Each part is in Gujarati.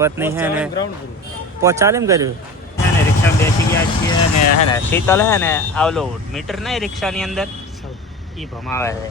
પત્ની હે ને પહોંચાડીને કર્યું હે ને રિક્ષામાં બેસી ગયા છીએ અને હે ને શીતલ હે ને આવલો મીટર નહીં રિક્ષાની અંદર એ ભમાવે છે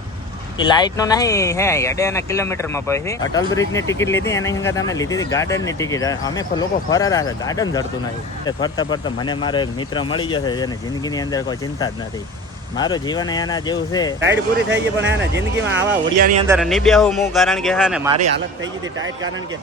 એ લાઇટનો નહીં હે હેડે એના કિલોમીટરમાં પડે છે અટલ બ્રિજની ટિકિટ લીધી એની હંગાત અમે લીધી હતી ગાર્ડનની ટિકિટ અમે લોકો ફરવા છે ગાર્ડન જડતું નહીં ફરતા ફરતા મને મારો એક મિત્ર મળી જશે એને જિંદગીની અંદર કોઈ ચિંતા જ નથી મારું જીવન એના જેવું છે ટાઈટ પૂરી થઈ ગઈ પણ એને જિંદગીમાં આવા ઓડિયાની અંદર નહીં બેહું હું કારણ કે હા ને મારી હાલત થઈ ગઈ હતી ટાઈટ કારણ કે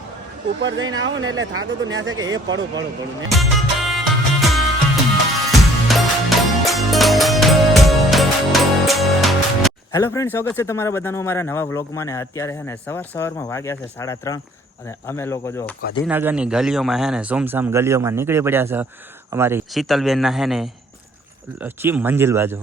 ઉપર જઈને આવું ને એટલે થતું તો ત્યાં છે કે એ પડું ને હેલો ફ્રેન્ડ, સ્વાગત છે તમારા બધાનું અમારા નવા વ્લોગમાં ને અત્યારે હે ને સવારમાં વાગ્યા છે 3:30 અને અમે લોકો જો ગાંધીનગરની ગલીઓમાં હે ને સોમસામ ગલીઓમાં નીકળી પડ્યા છે અમારી શીતલબેનના હે ને ચીમ મંજિલ બાજુ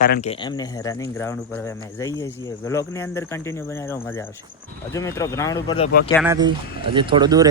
કારણ કે એમને હે રનિંગ ગ્રાઉન્ડ ઉપર હવે અમે જઈએ છીએ વ્લોગની અંદર કન્ટિન્યુ બનાવી મજા આવશે હજુ મિત્રો ગ્રાઉન્ડ ઉપર તો પહોંચ્યા નથી હજી થોડું દૂર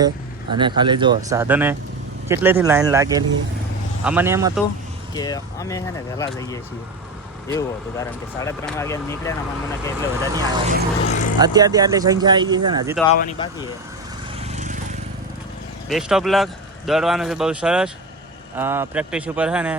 અને ખાલી જો સાધને કેટલેથી લાઈન લાગેલી અમને એમ હતું કે અમે હે ને વહેલા જઈએ છીએ એવું હતું કારણ કે 3:30 વાગ્યા નીકળ્યા ને મને કે એટલે બધા નહીં આવ્યા અત્યારથી આટલી સંખ્યા આવી ગઈ છે ને હજી તો આવવાની બાકી છે બેસ્ટ ઓફ લક દોડવાનું છે બહુ સરસ પ્રેક્ટિસ ઉપર છે ને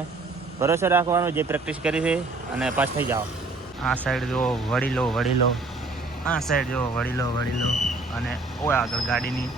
ભરોસો રાખવાનો જે પ્રેક્ટિસ કરી છે અને પાસ થઈ જાઓ આ સાઈડ જો વળી લો આ સાઈડ જો વળી લો અને ઓ આગળ ગાડીની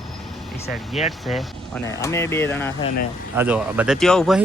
એ સાઈડ ગેટ છે અને અમે બે જણા છે ને આ જો બધા ત્યાં ઊભા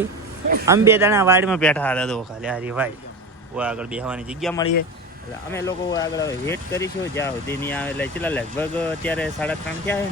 અમે બે જણા વાડમાં બેઠા હતા તો ખાલી હારી વાડ ઓ આગળ બેસવાની જગ્યા મળી છે એટલે અમે લોકો આગળ વેટ કરીશું જ્યાં સુધી નહીં આવે એટલે ચલા લગભગ અત્યારે 3:30 થયા છે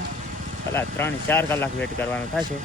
પેલા 3-4 કલાક વેટ કરવાનો થશે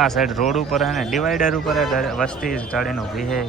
આ સાઈડ રોડ ઉપર હે ને ડિવાઈડર ઉપર વસ્તી ચડીને ઊભી છે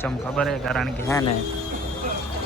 ચમ ખબર હે કારણ કે હે ને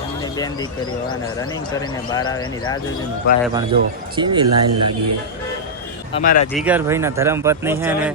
એમની બેન દીકરીઓ હે ને રનિંગ કરીને બહાર આવે એની રાહ જોઈને ઊભા છે પણ જો કેવી લાઈન લાગી અમારા જીગરભાઈના ધર્મપત્ની છે ને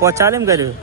પહોંચાડીને કર્યું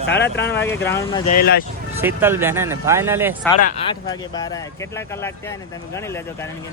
3:30 વાગે ગ્રાઉન્ડમાં ગયેલા શીતલબેન ને ફાઇનલી 8:30 વાગે બહાર આવ્યા કેટલા કલાક થયા ને તમે ગણી લેજો કારણ કે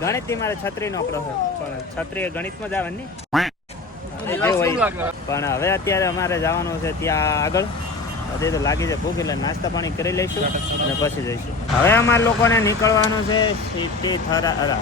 ગણિતથી મારે છત્રી નોકરો છે પણ છત્રી ગણિતમાં જ આવે ને પણ હવે અત્યારે અમારે જવાનું છે ત્યાં આગળ હજી તો લાગી છે ભૂખ એટલે નાસ્તા પાણી કરી લઈશું અને પછી જઈશું હવે અમારે લોકોને નીકળવાનું છે સિટી થરા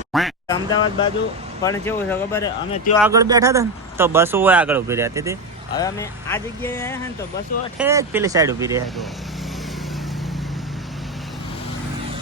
અમદાવાદ બાજુ પણ કેવું છે ખબર અમે ત્યાં આગળ બેઠા હતા ને તો બસો આગળ ઉભી રહેતી હતી હવે અમે આ જગ્યાએ આવ્યા ને તો બસો ઠેક પેલી સાઈડ ઉભી રહ્યા હતો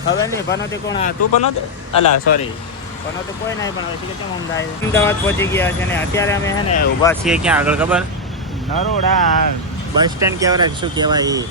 હવે નહીં પનોતી કોણ તું પનોતી અલા સોરી પનોતી કોઈ નહીં પણ હવે કેમ અમદાવાદ પહોંચી ગયા છે ને અત્યારે અમે છે ને ઊભા છીએ ક્યાં આગળ ખબર નરોડા બસ સ્ટેન્ડ કહેવાય શું કહેવાય એ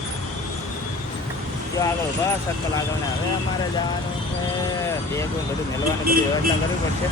ત્યાં આગળ ઊભા સર્કલ આગળ ને હવે અમારે જવાનું છે બેગ બધું મેળવાની બધી વ્યવસ્થા કરવી પડશે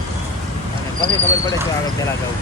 અને પછી ખબર પડે છે આગળ પહેલાં જવું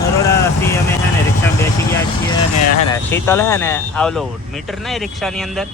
નરોડાથી અમે છે ને રિક્ષામાં બેસી ગયા છીએ અને હે ને શીતલ હે ને આવલો મીટર નહીં રિક્ષાની અંદર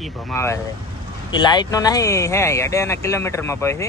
એ ભમાવે છે એ લાઇટનો નહીં હે હેડે એના કિલોમીટરમાં પડે છે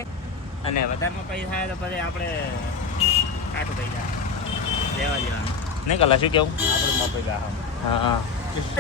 અને વધારેમાં પૈસા થાય તો પછી આપણે કાઠું થઈ જાય લેવા દેવાનું નહીં કલા શું કેવું આપણે મપાઈ ગયા હા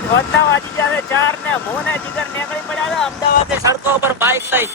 વધતા વાજી જાય 4 ને મોને જીગર નીકળી પડ્યા હતા અમદાવાદ સડકો ઉપર બાઇક લઈ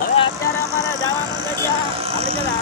હવે અત્યારે અમારે જવાનું છે ત્યાં આપણે જરા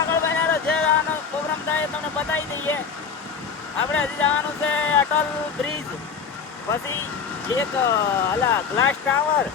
આગળ બનાવો જે આનો પ્રોગ્રામ થાય તમને બતાવી દઈએ આપણે હજી જવાનું છે અટલ બ્રિજ પછી એક અલા ગ્લાસ ટાવર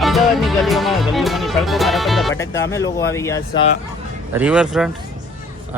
અમદાવાદની ગલીઓમાંની સડકોમાં રખડતા ભટકતા અમે લોકો આવી ગયા રિવરફ્રન્ટ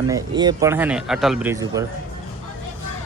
અને એ પણ હે ને અટલ બ્રિજ ઉપર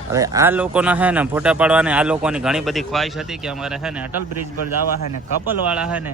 હવે આ લોકોના હે ને ફોટા પાડવાની આ લોકોની ઘણી બધી ખ્વાહિશ હતી કે અમારે હે ને અટલ બ્રિજ પર જવા હે ને કપલવાળા હે ને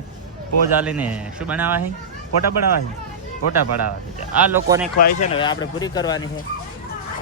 પોઝ આલીને શું બનાવવા છે ફોટા પડાવવા છે ફોટા પડાવવા છે આ લોકોની ખ્વાહિશ છે ને હવે આપણે પૂરી કરવાની છે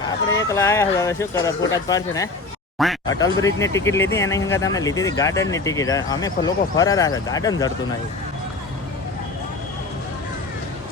આપણે એકલા આવ્યા હવે શું કરો ફોટા જ પાડશે ને અટલ બ્રિજની ટિકિટ લીધી એની હંગાત અમે લીધી હતી ગાર્ડનની ટિકિટ અમે લોકો ફરવા છે ગાર્ડન જડતું નહીં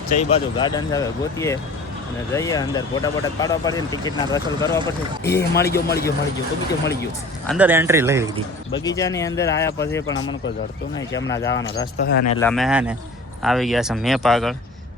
ચઈ બાજુ ગાર્ડન છે હવે ગોતીએ અને જઈએ અંદર ફોટા પાડવા પડશે ને ટિકિટના વસૂલ કરવા પડશે એ મળી ગયો બગીચો મળી ગયો અંદર એન્ટ્રી લઈ લીધી બગીચાની અંદર આવ્યા પછી પણ અમને કોઈ જડતું નહીં જમણા જવાનો રસ્તો છે ને એટલે અમે હે ને આવી ગયા છે મેપ આગળ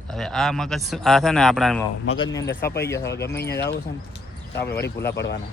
હવે આ મગજ આ છે ને આપણા મગજની અંદર સપાઈ ગયો ગમે અહીંયા જવું છે ને તો આપણે વળી ભૂલા પડવાના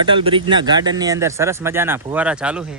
અટલ બ્રિજના ગાર્ડનની અંદર સરસ મજાના ફુવારા ચાલુ છે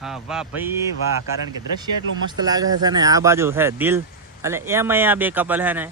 હા વાહ ભાઈ વાહ કારણ કે દ્રશ્ય એટલું મસ્ત લાગે છે ને આ બાજુ છે દિલ એટલે એમ અહીંયા બે કપલ છે ને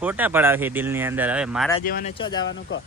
ફોટા પડાવે દિલની અંદર. હવે મારા જીવને ચો જવાનું કહો,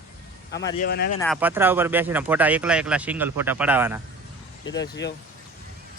અમારા જીવને છે ને આ પથરા ઉપર બેસીને ફોટા એકલા સિંગલ ફોટા પડાવવાના. કીધો શું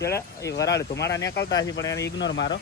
ચલો એ વરાળ ધુમાડા નીકળતા હશે પણ એને ઇગ્નોર મારો.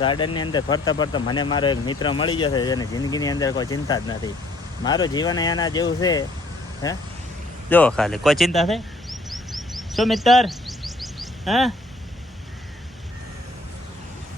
ગાર્ડનની અંદર ફરતા ફરતા મને મારો એક મિત્ર મળી જશે જેને જિંદગીની અંદર કોઈ ચિંતા જ નથી. મારું જીવન એના જેવું છે. હે જો ખાલી કોઈ ચિંતા છે શું મિત્ર? હે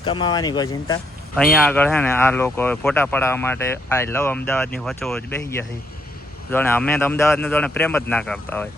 કમાવાની કોઈ ચિંતા. અહીંયા આગળ છે ને આ લોકો ફોટા પડાવવા માટે આ લવ અમદાવાદની વચ્ચોવચ બેસી ગયા છે. જાણે અમે તો અમદાવાદને જાણે પ્રેમ જ ના કરતા હોય.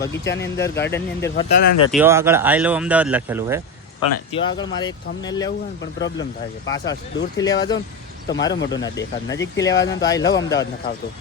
બગીચાની અંદર ગાર્ડનની અંદર ફરતા હતા ને ત્યાં આગળ આઈ લવ અમદાવાદ લખેલું છે પણ ત્યાં આગળ મારે એક થંબનેલ લેવું હોય ને પણ પ્રોબ્લેમ થાય છે. પાછા દૂરથી લેવા જાઉં ને તો મારું મોઢું ના દેખાત, નજીકથી લેવા જાઉં તો આઈ લવ અમદાવાદ નથી આવતું.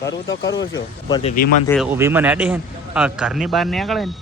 કરવું તો કરવું છું. ઉપરથી વિમન એડી છે ને ઘરની બહાર નીકળે ને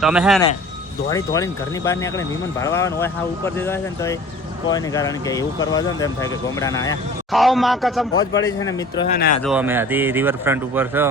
તો અમે હે ને દોડીને ઘરની બહાર નીકળે વિમન ભાળવાનું હોય. હા ઉપરથી જાય છે ને તો એ કોઈને કારણ કે એવું કરવા દો ને એમ થાય કે ગોમડાના આયા ખાઓ માં કસમ પહોંચ પડી છે ને મિત્રો. છે ને જો અમે રિવરફ્રન્ટ ઉપર છો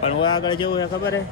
પણ હું આગળ જેવું છે ખબર હે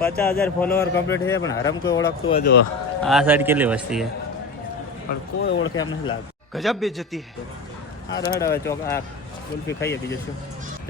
50,000 ફોલોવર કમ્પ્લીટ છે પણ હરમ કોઈ ઓળખતું હોય. જો આ સાઈડ કેટલી વસ્તી છે પણ કોઈ ઓળખે એમ નથી લાગતું. ગજબ બેઇજ્જતી છે. હા રડ હવે ચોક આ કુલ્ફી ખાઈએ બીજું શું.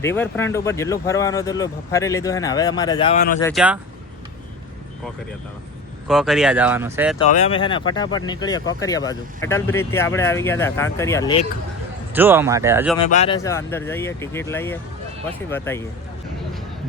રિવરફ્રન્ટ ઉપર જેટલું ફરવાનું તેટલું ફરી લીધું છે ને હવે અમારે જવાનું છે ચા કોકરિયા જવાનું છે. તો હવે અમે છે ને ફટાફટ નીકળીએ કોકરિયા બાજુ. અટલ બ્રિજથી આપણે આવી ગયા હતા કાંકરિયા લેક જોવા માટે. હજુ અમે બહાર છે અંદર જઈએ ટિકિટ લઈએ પછી બતાવીએ.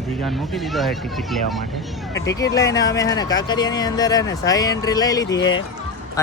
જીગાન મૂકી દીધો છે ટિકિટ લેવા માટે. ટિકિટ લઈને અમે છે ને કાંકરિયાની અંદર છે ને શાહી એન્ટ્રી લઈ લીધી છે.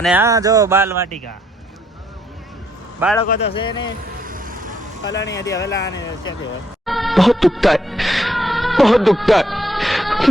અને આ જો બાલ વાટિકા બાળકો તો છે ને ફલાણી હતી હવેલા અને છે बहुत दुखता है बहुत दुखता है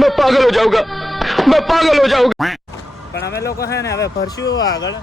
मैं पागल हो जाऊंगा પણ અમે લોકો છે ને હવે ફરશું આગળ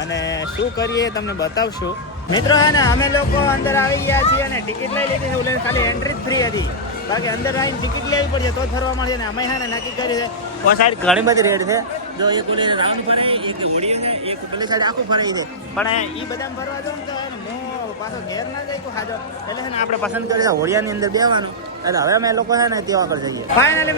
અને શું કરીએ તમને બતાવશું. મિત્રો છે ને અમે લોકો અંદર આવી ગયા છીએ અને ટિકિટ લઈ લીધી છે. ખાલી એન્ટ્રી ફ્રી હતી બાકી અંદર આવીને ટિકિટ લેવી પડશે તો જ ફરવા મળશે. ને અમે છે ને નક્કી કરી છે ઓ સાઈડ ઘણી બધી રેડ છે. જો એક ઓલી રાઉન્ડ ફરે એક હોડી છે એક પેલી સાઈડ આખું ફરાઈ છે પણ એ બધા ફરવા જાઉં ને તો હું પાછો ઘેર ના જાય ખાજો એટલે છે ને આપણે પસંદ કરી હોડિયાની અંદર બેવાનું. એટલે હવે અમે લોકો છે ને ત્યાં આગળ જઈએ. ફાઇનલી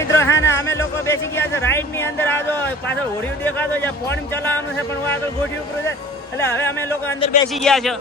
મિત્રો છે ને અમે લોકો બેસી ગયા છે રાઈડ ની અંદર. આજો પાછળ હોડિયું દેખાતો છે ફોન ચલાવવાનું છે પણ હું આગળ ગોઠવી ઉપર છે એટલે હવે અમે લોકો અંદર બેસી ગયા છે.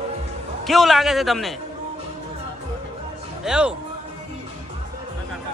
કેવું લાગે છે તમને? એવું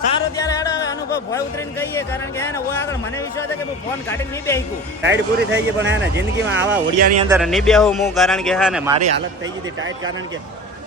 સારું ત્યારે હેડો અનુભવ ભય ઉતરીને કહીએ કારણ કે હે ને આગળ મને વિશ્વાસ છે કે હું ફોન કાઢીને નહીં બેસું. રાઈડ પૂરી થઈ ગઈ પણ હે ને જિંદગીમાં આવા હોડિયાની અંદર નહીં બેહું હું કારણ કે હે ને મારી હાલત થઈ ગઈ હતી ટાઈટ. કારણ કે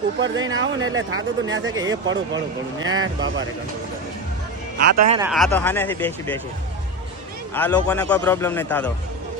ઉપર જઈને આવું ને એટલે થતું હતું ત્યાં છે કે એ પડું નેટ બાબા રે કરતું. આ તો હે ને આ તો હાનેથી બેસી આ લોકોને કોઈ પ્રોબ્લેમ નહીં થતો.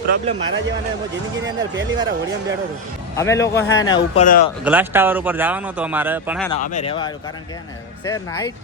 પ્રોબ્લેમ મારા જેવાને હું જિંદગીની અંદર પહેલી વાર હોડિયામાં બેઠો હતો. અમે લોકો હે ને ઉપર ગ્લાસ ટાવર ઉપર જવાનું હતું અમારે પણ હે ને અમે રહેવા આવ્યું કારણ કે હે ને શેર નાઇટ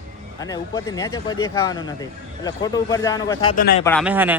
અને ઉપરથી નીચે કોઈ દેખાવાનું નથી એટલે ખોટું ઉપર જવાનું કોઈ થતું નહીં. પણ અમે હે ને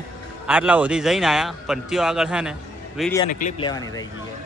આટલા સુધી જઈને આવ્યા પણ ત્યાં આગળ હે ને વિડીયોની ક્લિપ લેવાની રહી ગઈ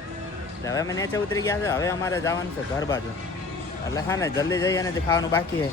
એટલે હવે અમે નીચે ઉતરી ગયા છે. હવે અમારે જવાનું છે ઘર બાજુ એટલે હે ને જલ્દી જઈ અને ખાવાનું બાકી છે.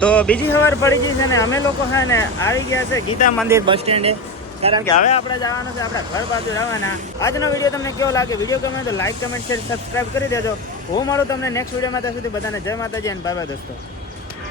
તો બીજી ખબર પડી ગઈ છે ને અમે લોકો હે ને આવી ગયા છે ગીતા મંદિર બસ સ્ટેન્ડે કારણ કે હવે આપણે જવાનું છે આપણા ઘર બાજુ રહેવાના. આજનો વિડીયો તમને કેવો લાગે? વિડીયો ગમે તો લાઈક કમેન્ટ શેર સબસ્ક્રાઈબ કરી દેજો. હું મળું તમને નેક્સ્ટ વિડીયોમાં. ત્યાં સુધી બધાને જય માતાજી અને બાય બાય દોસ્તો.